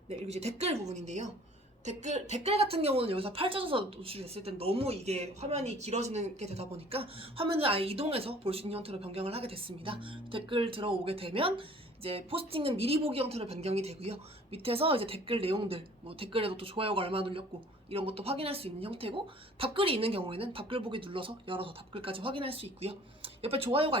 네 그리고 이제 댓글 부분인데요. 댓글 같은 경우는 여기서 펼쳐져서 노출됐을 땐 너무 이게 화면이 길어지는 게 되다 보니까 화면을 아예 이동해서 볼 수 있는 형태로 변경을 하게 됐습니다. 댓글 들어오게 되면 이제 포스팅은 미리 보기 형태로 변경이 되고요. 밑에서 이제 댓글 내용들, 뭐 댓글에도 또 좋아요가 얼마나 눌렸고 이런 것도 확인할 수 있는 형태고 답글이 있는 경우에는 답글 보기 눌러서 열어서 답글까지 확인할 수 있고요. 옆에 좋아요가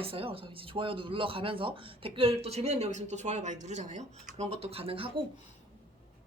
있어요. 그래서 이제 좋아요도 눌러가면서 댓글 또 재밌는 내용 있으면 또 좋아요 많이 누르잖아요. 그런 것도 가능하고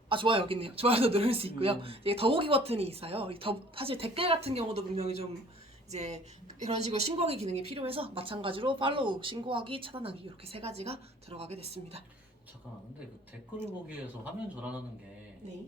아 좋아요 여기 있네요. 좋아요도 누를 수 있고요. 이게 더보기 버튼이 있어요. 사실 댓글 같은 경우도 분명히 좀 이제 이런 식으로 신고하기 기능이 필요해서 마찬가지로 팔로우, 신고하기, 차단하기 이렇게 세 가지가 들어가게 됐습니다. 잠깐만 근데 그 댓글을 보기 위해서 화면 전환하는 게 네.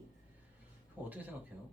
그거 어떻게 생각해요?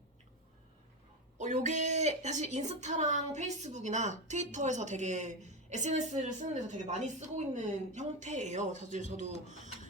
요게 사실 인스타랑 페이스북이나 트위터에서 되게 SNS를 쓰는 데서 되게 많이 쓰고 있는 형태예요. 사실 저도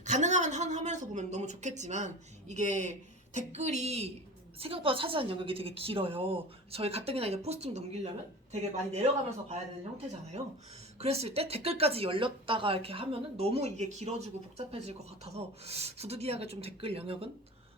가능하면 한 화면에서 보면 너무 좋겠지만 이게 댓글이 생각보다 차지하는 영역이 되게 길어요. 저희 가뜩이나 이제 포스팅 넘기려면 되게 많이 내려가면서 봐야 되는 형태잖아요. 그랬을 때 댓글까지 열렸다가 이렇게 하면은 너무 이게 길어지고 복잡해질 것 같아서 부득이하게 좀 댓글 영역은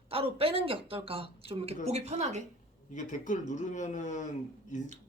따로 빼는 게 어떨까? 좀 이렇게 그래. 보기 편하게. 이게 댓글 누르면은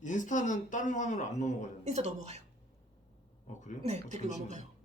인스타는 다른 화면으로 안 넘어가요. 인스타 넘어가요. 그래요? 네, 댓글 잠시만요. 넘어가요.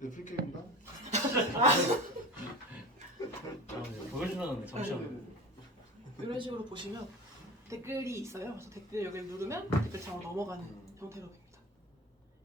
네, 프리캡인가? 보여주면 잠시만요. 이런 식으로 보시면 댓글이 있어요. 그래서 댓글 여기를 누르면 댓글창으로 넘어가는 형태로 됩니다.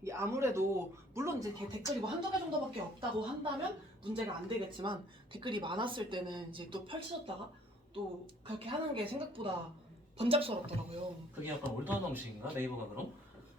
이게 아무래도 물론 이제 댓글이 뭐 한두 개 정도밖에 없다고 한다면 문제가 안 되겠지만 댓글이 많았을 때는 이제 또 펼쳐졌다가 또 그렇게 하는 게 생각보다 번잡스럽더라고요. 그게 약간 올드한 형식인가? 네이버가 그럼?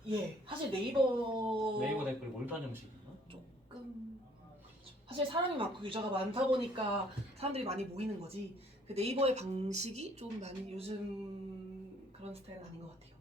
예, 사실 네이버 댓글이 올드한 형식인가? 조금 그렇죠. 사실 사람이 많고 유저가 많다 보니까 사람들이 많이 모이는 거지. 그 네이버의 방식이 좀 많이 요즘 그런 스타일은 아닌 것 같아요.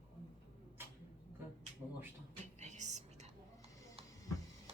그래 넘어갑시다. 네, 알겠습니다.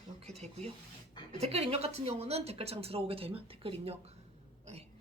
이렇게 되고요. 댓글 입력 같은 경우는 댓글창 들어오게 되면 댓글 입력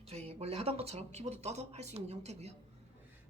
저희 원래 하던 것처럼 키보드 떠서 할 수 있는 형태고요.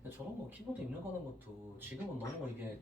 근데 저런 거 키보드 입력하는 것도 지금은 너무 이게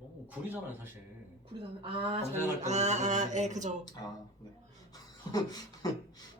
너무 구리잖아요 사실. 구리다는 검색할 때 그죠. 네.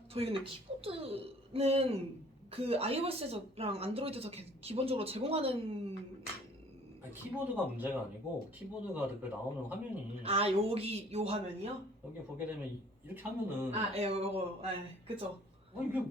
저희 근데 키보드는 그 iOS랑 안드로이드에서 기본적으로 제공하는 키보드가 문제가 아니고 키보드가 그 나오는 화면이 여기 요 화면이요? 여기 보게 되면 이렇게 하면은 요거 그죠. 이게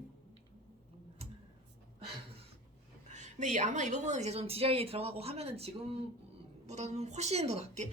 근데 아마 이 부분은 이제 좀 디자인이 들어가고 하면은 지금보다는 훨씬 더 낫게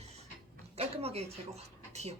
깔끔하게 될 것 같아요.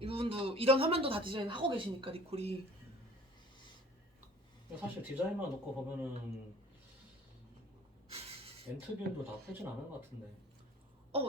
이분도 이런 화면도 다 디자인 하고 계시니까 니콜이. 사실 디자인만 놓고 보면은 엔트빌도 나쁘진 않은 것 같은데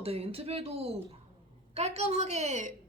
네, 엔트빌도 깔끔하게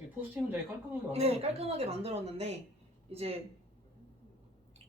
이 포스팅은 되게 깔끔하게 만든 네, 깔끔하게 만들었는데 이제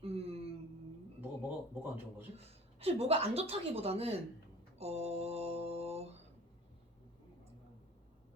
뭐가 안 좋은 거지? 사실 뭐가 안 좋다기보다는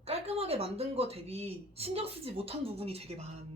깔끔하게 만든 거 대비 신경 쓰지 못한 부분이 되게 많아요.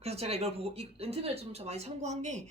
그래서 제가 이걸 보고 이 엔트빌을 좀 많이 참고한 게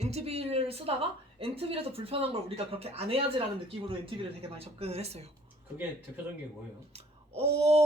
엔트빌을 쓰다가 엔트빌에서 불편한 걸 우리가 그렇게 안 해야지라는 느낌으로 엔트빌을 되게 많이 접근을 했어요. 그게 대표적인 게 뭐예요?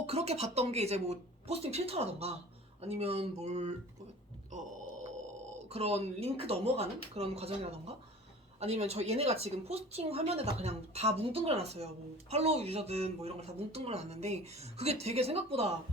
그렇게 봤던 게 이제 뭐 포스팅 필터라던가 아니면 그런 링크 넘어가는 그런 과정이라던가 아니면 얘네가 지금 포스팅 화면에다 그냥 다 뭉뚱그려놨어요. 뭐 팔로우 유저든 뭐 이런 걸 다 뭉뚱그려놨는데 그게 되게 생각보다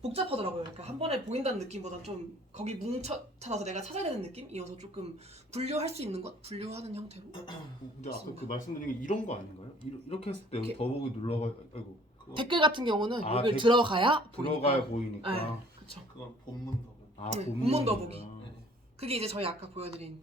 복잡하더라고요. 그러니까 한 번에 보인다는 느낌보다는 좀 거기 뭉쳐서 내가 찾아야 되는 느낌이어서 조금 분류할 수 있는 것? 분류하는 형태로. 근데 아까 그 말씀드린 게 이런 거 아닌가요? 이렇게 했을 때 여기 이렇게. 더보기 눌러가 아이고 댓글 같은 경우는 여기 댓- 들어가야 들어가야 보이니까. 보이니까. 네, 그쵸. 그건 본문 더보. 아 네, 본문 본문 더보기. 더보기구나. 네. 그게 이제 저희 아까 보여드린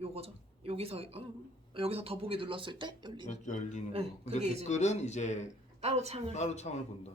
요거죠. 여기서 더보기 눌렀을 때 열리는. 열리는 네, 거. 근데 그게 이제 댓글은 이제 따로 창을. 따로 창을 본다.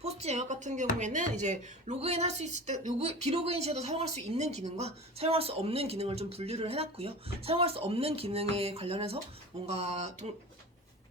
포스트 영역 같은 경우에는 이제 로그인 할 수 있을 때 비로그인 시에도 사용할 수 있는 기능과 사용할 수 없는 기능을 좀 분류를 해놨고요. 사용할 수 없는 기능에 관련해서 뭔가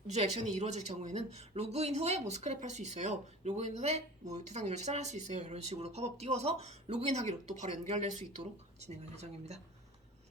유저 액션이 이루어질 경우에는 로그인 후에 뭐 스크랩할 수 있어요. 로그인 후에 뭐 대상률을 차단할 수 있어요. 이런 식으로 팝업 띄워서 로그인하기로 또 바로 연결될 수 있도록 진행할 예정입니다.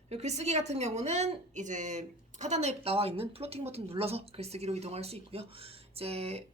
그리고 글쓰기 같은 경우는 이제 하단에 나와 있는 플로팅 버튼 눌러서 글쓰기로 이동할 수 있고요. 이제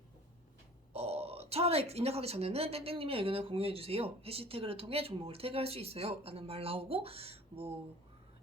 처음에 입력하기 전에는 땡땡님의 의견을 공유해주세요. 해시태그를 통해 종목을 태그할 수 있어요. 라는 말 나오고 뭐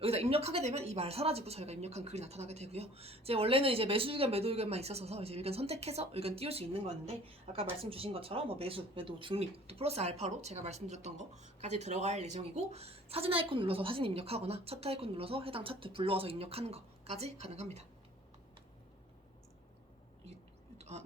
여기다 입력하게 되면 이 말 사라지고 저희가 입력한 글이 나타나게 되고요. 이제 원래는 이제 매수 의견, 매도 의견만 있었어서 이제 의견 선택해서 의견 띄울 수 있는 거였는데 아까 말씀 주신 것처럼 뭐 매수, 매도, 중립, 또 플러스 알파로 제가 말씀드렸던 거까지 들어갈 예정이고 사진 아이콘 눌러서 사진 입력하거나 차트 아이콘 눌러서 해당 차트 불러서 입력하는 거까지 가능합니다.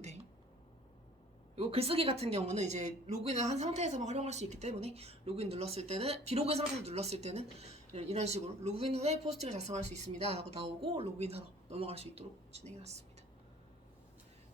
네. 이거 글쓰기 같은 경우는 이제 로그인을 한 상태에서만 활용할 수 있기 때문에 로그인 눌렀을 때는 비로그인 상태에서 눌렀을 때는 이런 식으로 로그인 후에 포스팅을 작성할 수 있습니다 하고 나오고 로그인하러 넘어갈 수 있도록 진행해놨습니다.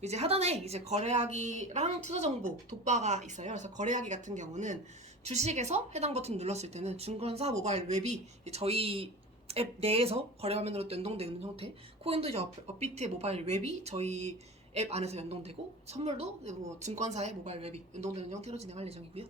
이제 하단에 이제 거래하기랑 투자 정보 돋바가 있어요. 그래서 거래하기 같은 경우는 주식에서 해당 버튼 눌렀을 때는 증권사 모바일 웹이 저희 앱 내에서 거래 화면으로 연동되는 형태, 코인도 이제 업비트의 모바일 웹이 저희 앱 안에서 연동되고 선물도 뭐 증권사의 모바일 웹이 연동되는 형태로 진행할 예정이고요.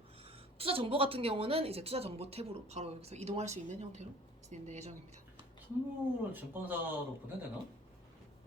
투자 정보 같은 경우는 이제 투자 정보 탭으로 바로 여기서 이동할 수 있는 형태로 진행될 예정입니다. 선물을 증권사로 보내야 되나?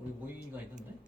우리 모의가 있는데?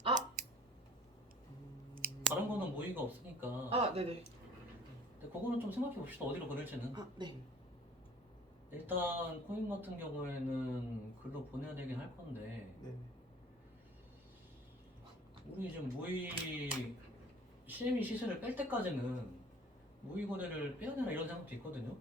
다른 거는 모의가 없으니까. 네네. 근데 그거는 좀 생각해 봅시다. 어디로 보낼지는. 네. 일단 코인 같은 경우에는 글로 보내야 되긴 할 건데 네. 우리 지금 모의 CME 시세를 뺄 때까지는 모의 거래를 빼야 되나 이런 생각도 있거든요.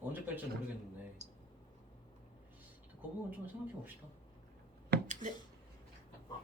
언제 뺄지 모르겠는데 그 부분 좀 생각해 봅시다.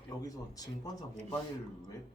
여기서 증권사 모바일 웹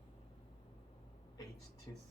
HTS가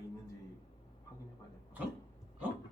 있는지 확인해봐야 될 것 같아요.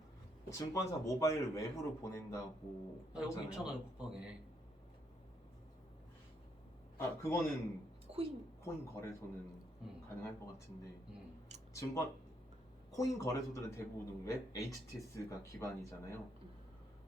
증권사 모바일 웹으로 보낸다고 여기 했잖아요. 있잖아요, 국방에. 그거는 코인. 코인 거래소는 가능할 것 같은데 음. 코인 거래소들은 대부분 웹 HTS가 기반이잖아요.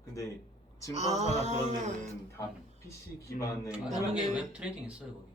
근데 증권사나 그런 데는 다 PC 기반의 당연히 웹 트레이딩 있어요 거기.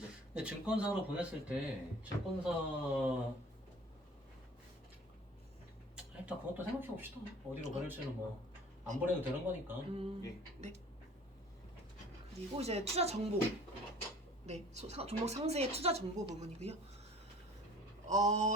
네. 근데 증권사로 보냈을 때 증권사 일단 그것도 생각해 봅시다. 어디로 보낼지는 뭐 안 보내도 되는 거니까. 예. 네. 그리고 이제 투자 정보. 네, 종목 상세의 투자 정보 부분이고요.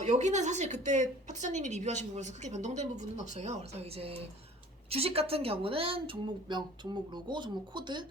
여기는 사실 그때 파트장님이 리뷰하신 부분에서 크게 변동된 부분은 없어요. 그래서 이제 주식 같은 경우는 종목명, 종목 로고, 종목 코드,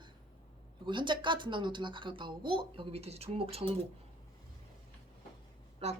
그리고 현재가, 등락률, 등락 가격 나오고 여기 밑에 이제 종목 정보라고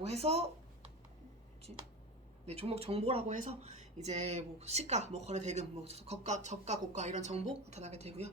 해서 네, 종목 정보라고 해서 이제 뭐 시가, 뭐 거래 대금, 뭐 저가, 고가 이런 정보 나타나게 되고요.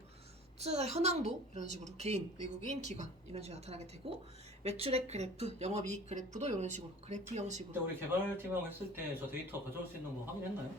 투자자 현황도 이런 식으로 개인, 외국인, 기관 이런 식으로 나타나게 되고 매출액 그래프, 영업이익 그래프도 이런 식으로 그래프 그때 형식으로. 우리 개발팀하고 했을 때 저 데이터 가져올 수 있는 거 확인했나요?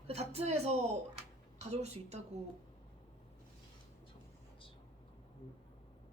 근데 다트에서 가져올 수 있다고.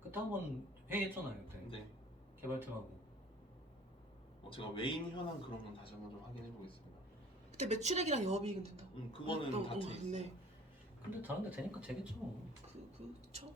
그때 한번 회의했잖아요. 그때 네. 개발팀하고. 제가 메인 현황 그런 건 다시 한번 좀 확인해 보겠습니다. 그때 매출액이랑 영업이익은 된다고. 그거는 했던 다 거 돼 있어요. 같은데. 근데 다른 데 되니까 되겠죠. 그쵸?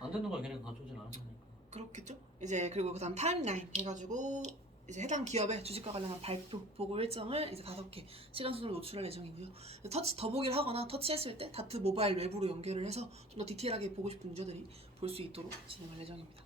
안 되는 걸 걔네가 가져오진 않았으니까. 그렇겠죠? 이제 그리고 그다음 타임라인 해가지고 이제 해당 기업의 주식과 관련한 발표 보고 일정을 이제 5개 시간 순으로 노출할 예정이고요. 터치 더보기를 하거나 터치했을 때 다트 모바일 웹으로 연결을 해서 좀 더 디테일하게 보고 싶은 유저들이 볼 수 있도록 진행할 예정입니다.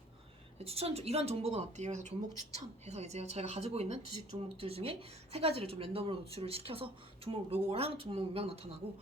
이런 정보는 어때요? 해서 종목 추천해서 이제 저희가 가지고 있는 주식 종목들 중에 3가지를 좀 랜덤으로 노출을 시켜서 종목 로고랑 종목명 나타나고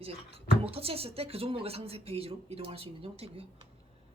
이제 종목 터치했을 때 그 종목의 상세 페이지로 이동할 수 있는 형태고요.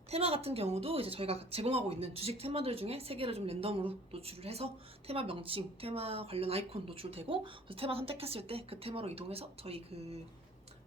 테마 같은 경우도 이제 저희가 제공하고 있는 주식 테마들 중에 3개를 좀 랜덤으로 노출을 해서 테마 명칭, 테마 관련 아이콘 노출되고 그래서 테마 선택했을 때 그 테마로 이동해서 저희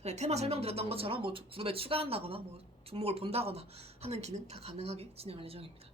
전에 테마 설명드렸던 것처럼 뭐 그룹에 추가한다거나 뭐 종목을 본다거나 하는 기능 다 가능하게 진행할 예정입니다.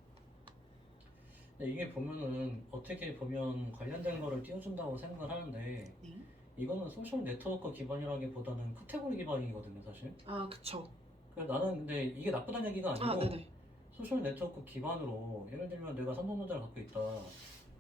근데 이게 보면은 어떻게 보면 관련된 거를 띄워준다고 생각을 하는데 네. 이거는 소셜 네트워크 기반이라기보다는 카테고리 기반이거든요, 사실. 아 그쵸. 그래서 나는 근데 이게 나쁘다는 얘기가 아니고 아 네네. 소셜 네트워크 기반으로 예를 들면 내가 삼성전자를 갖고 있다.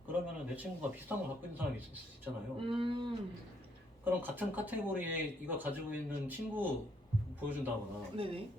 그러면은 내 친구가 비슷한 걸 갖고 있는 사람이 있잖아요. 그럼 같은 카테고리에 이거 가지고 있는 친구 보여준다거나 네네.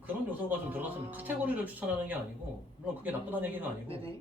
그런 요소가 좀 들어갔으면 아. 카테고리를 추천하는 게 아니고 물론 그게 나쁘다는 얘기가 아니고 네네.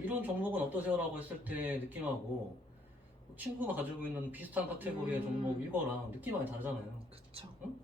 이런 종목은 어떠세요라고 했을 때 느낌하고 친구가 가지고 있는 비슷한 카테고리의 종목 이거랑 느낌이 많이 다르잖아요. 그쵸. 응?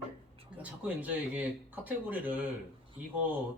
그러니까 자꾸 이제 이게 카테고리를 이거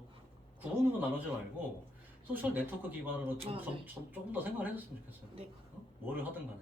구분으로 나누지 말고 소셜 네트워크 기반으로 네. 조금 더 생각을 해줬으면 좋겠어요. 네. 어? 뭐를 하든 간에.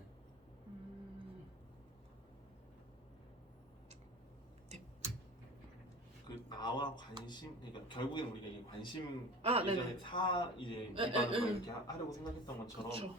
나와 관심, 그러니까 결국엔 우리가 이게 관심 네네. 예전에 이제 네, 기반으로 네. 이렇게 하려고 생각했던 것처럼 그쵸.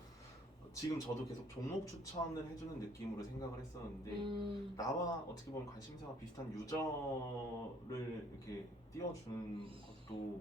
지금 저도 계속 종목 추천을 해주는 느낌으로 생각을 했었는데 나와 어떻게 보면 관심사가 비슷한 유저를 이렇게 띄워주는 것도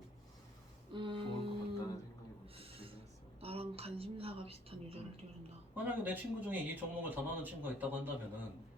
좋을 것 같다는 생각이 문득 들긴 했어요. 나랑 관심사가 비슷한 유저를 띄워준다. 만약에 내 친구 중에 이 종목을 단하는 친구가 있다고 한다면은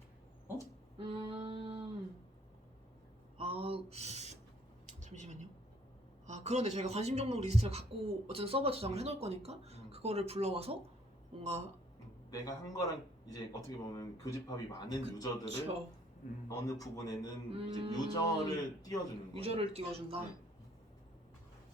잠시만요. 그런데 저희가 관심 종목 리스트를 갖고 어쨌든 서버에 저장을 해놓을 거니까 그거를 불러와서 뭔가 내가 한 거랑 이제 어떻게 보면 교집합이 많은 유저들을 그쵸. 어느 부분에는 이제 유저를 띄워주는 거예요. 유저를 띄워준다. 네.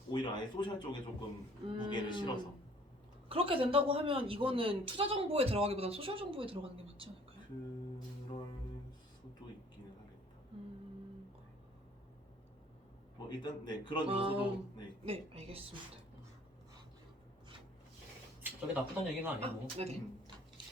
오히려 아예 소셜 쪽에 조금 무게를 실어서. 그렇게 된다고 하면 이거는 투자 정보에 들어가기보다는 소셜 정보에 들어가는 게 맞지 않을까요? 그럴 수도 있기는 하겠다. 뭐 일단 네 그런 요소도 네. 네, 알겠습니다. 저게 나쁘다는 얘기가 아니고 네네.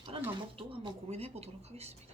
다른 방법도 한번 고민해 보도록 하겠습니다.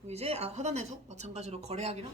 그리고 이제 하단에서 마찬가지로 거래액이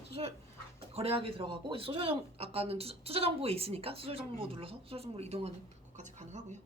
들어가고 이제 아까는 투자 정보에 있으니까 소셜 정보 눌러서 소셜 정보로 이동하는 것까지 가능하고요.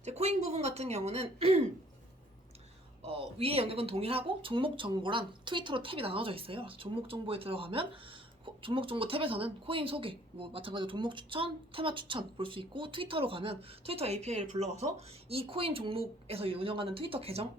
이제 코인 부분 같은 경우는 위에 영역은 동일하고 종목 정보랑 트위터로 탭이 나눠져 있어요. 그래서 종목 정보에 들어가면 종목 정보 탭에서는 코인 소개, 뭐 마찬가지로 종목 추천, 테마 추천 볼 수 있고 트위터로 가면 트위터 API를 불러와서 이 코인 종목에서 운영하는 트위터 계정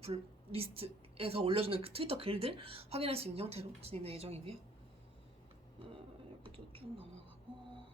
리스트에서 올려주는 그 트위터 글들 확인할 수 있는 형태로 진행될 예정이고요. 이렇게 쭉 넘어가고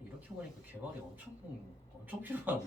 이렇게 보니까 개발이 엄청 필요하네.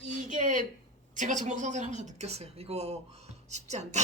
이게 제가 종목 상세를 하면서 느꼈어요. 이거 쉽지 않다.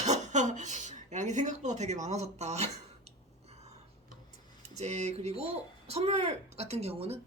양이 생각보다 되게 많아졌다. 이제 그리고 선물 같은 경우는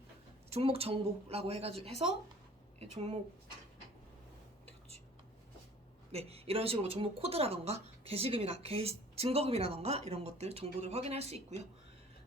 종목 정보라고 해서 종목 이런 식으로 종목 코드라던가 증거금이라던가 이런 것들 정보들 확인할 수 있고요.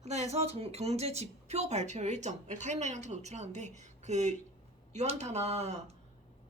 하나에서 경제 지표 발표 일정을 타임라인 형태로 노출하는데 그 유한타나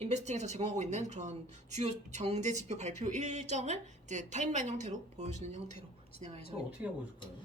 인베스팅에서 제공하고 있는 그런 주요 경제 지표 발표 일정을 이제 타임라인 형태로 보여주는 형태로 진행할 그럼 예정입니다. 어떻게 보여줄까요?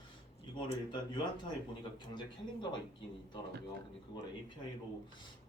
이거를 일단 유한타에 보니까 경제 캘린더가 있긴 있더라고요. 근데 그걸 API로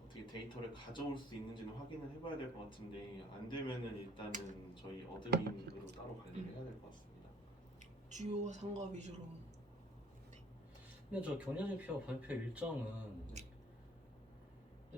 어떻게 데이터를 가져올 수 있는지는 확인을 해봐야 될 것 같은데 안 되면은 일단은 저희 어드민으로 따로 관리를 해야 될 것 같습니다. 주요와 상과 위주로. 근데 저 경제지표 발표 일정은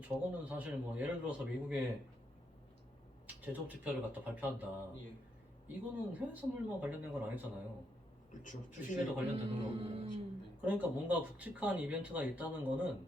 저거는 사실 뭐 예를 들어서 미국의 제조업 지표를 갖다 발표한다. 예. 이거는 해외 선물만 관련된 건 아니잖아요. 그렇죠. 주식에도 관련되는 거고. 음. 그러니까 뭔가 묵직한 이벤트가 있다는 거는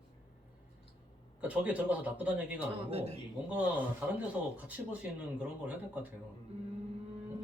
그러니까 저기에 들어가서 나쁘다는 얘기가 아니고 네네. 뭔가 다른 데서 같이 볼 수 있는 그런 걸 해야 될 것 같아요.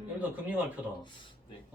예를 들어 금리 발표다. 네.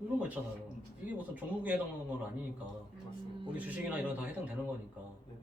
이런 거 있잖아요. 이게 무슨 종목에 해당하는 건 아니니까. 맞습니다. 우리 주식이나 이런 거 다 해당되는 거니까. 네네.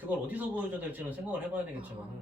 그걸 어디서 보여줘야 될지는 생각을 해봐야 되겠지만은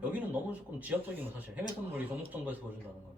아. 여기는 너무 조금 지역적인 거 사실 해외 선물이 종목 정도에서 보여준다는 거는.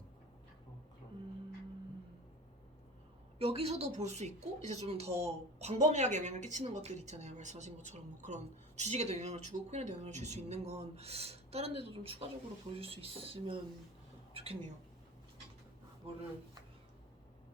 그럼. 여기서도 볼 수 있고 이제 좀 더 광범위하게 영향을 끼치는 것들 있잖아요. 말씀하신 것처럼 뭐 그런 주식에도 영향을 주고 코인에도 영향을 줄 수 있는 건 다른 데도 좀 추가적으로 보여줄 수 있으면 좋겠네요. 이거를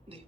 네.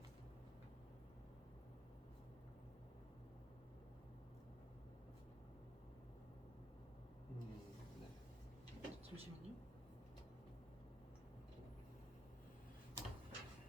네. 잠시만요.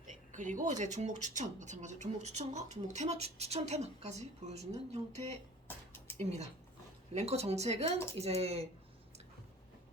네, 그리고 이제 종목 추천 마찬가지로 종목 추천과 종목 테마 추천 테마까지 보여주는 형태입니다. 랭커 정책은 이제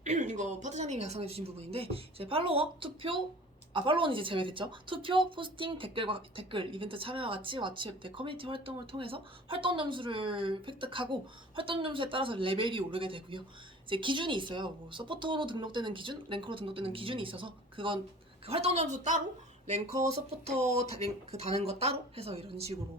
이거 파트장님이 작성해 주신 부분인데 이제 팔로워, 투표, 팔로워는 이제 제외됐죠. 투표, 포스팅, 댓글, 이벤트 참여와 같이 왓츠앱 내 커뮤니티 활동을 통해서 활동 점수를 획득하고 활동 점수에 따라서 레벨이 오르게 되고요. 이제 기준이 있어요. 뭐 서포터로 등록되는 기준, 랭커로 등록되는 기준이 있어서 그건 그 활동 점수 따로, 랭커, 서포터 그 다는 거 따로 해서 이런 식으로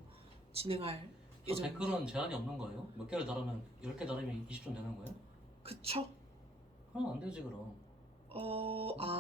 진행할 저 예정입니다. 댓글은 제한이 없는 거예요? 몇 개를 달으면 10개 달으면 20점 되는 거예요? 그쵸? 그럼 안 되지 그럼.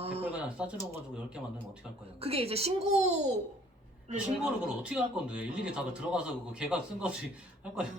댓글 그냥 싸지러 가지고 10개 만들면 어떻게 할 거예요? 그게 이제 신고를 신고를 그걸 어떻게 할 건데 일일이 다 들어가서 그거 걔가 쓴 거지 할 거예요?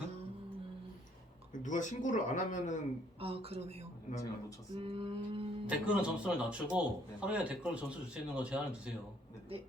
누가 신고를 안 하면은 그러네요. 제가 놓쳤습니다. 댓글은 점수를 낮추고 네. 하루에 댓글 점수 줄 수 있는 거 제한을 두세요. 네.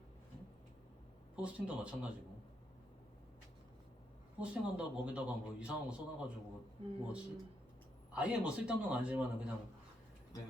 포스팅도 마찬가지고. 포스팅 한다고 거기다가 뭐 이상한 거 써놔가지고 뭐 아예 뭐 쓸데없는 건 아니지만 그냥 네.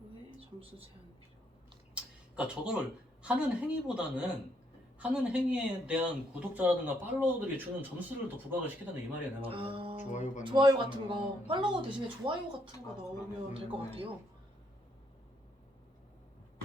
왜 점수 제한 필요? 그러니까 저걸 하는 행위보다는 하는 행위에 대한 구독자라든가 팔로워들이 주는 점수를 더 부각을 시키다는 이 말이야 내 말은. 좋아요 받는 좋아요 거나. 같은 거 팔로워 대신에 좋아요 같은 거 넣으면 될 것 네. 같아요.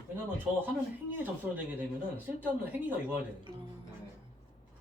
왜냐면 저 하는 행위에 점수를 내게 되면은 쓸데없는 행위가 유발되는 거야. 네.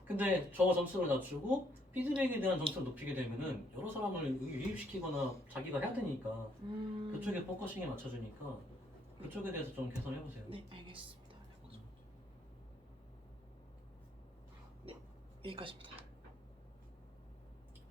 근데 저 점수를 낮추고 피드백에 대한 점수를 높이게 되면은 여러 사람을 유입시키거나 자기가 해야 되니까 그쪽에 포커싱에 맞춰주니까 그쪽에 대해서 좀 개선해보세요. 네, 알겠습니다. 네, 여기까지입니다.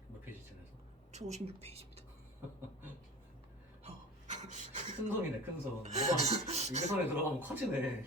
몇 페이지 지나서? 총 56페이지입니다. 큰 손이네 큰 손. 이게 손에 들어가면 커지네.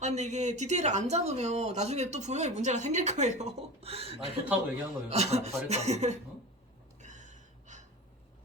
근데 이게 디테일을 안 잡으면 나중에 또 분명히 문제가 생길 거예요. 아 좋다고 얘기한 거예요. 잘했다고. 어?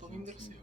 너무 힘들었어요.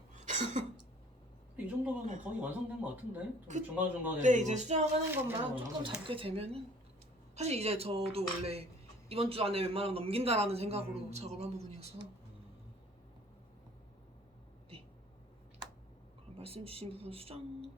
이 정도면 거의 완성된 것 같은데? 그- 중간중간에 네, 뭐 이제 수정하는 것만 어, 조금 하면 잡게 되면은 사실 이제 저도 원래 이번 주 안에 웬만하면 넘긴다라는 생각으로 작업을 한 부분이어서 그럼 말씀 주신 부분 수정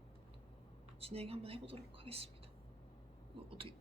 진행 한번 해보도록 하겠습니다. 어떻게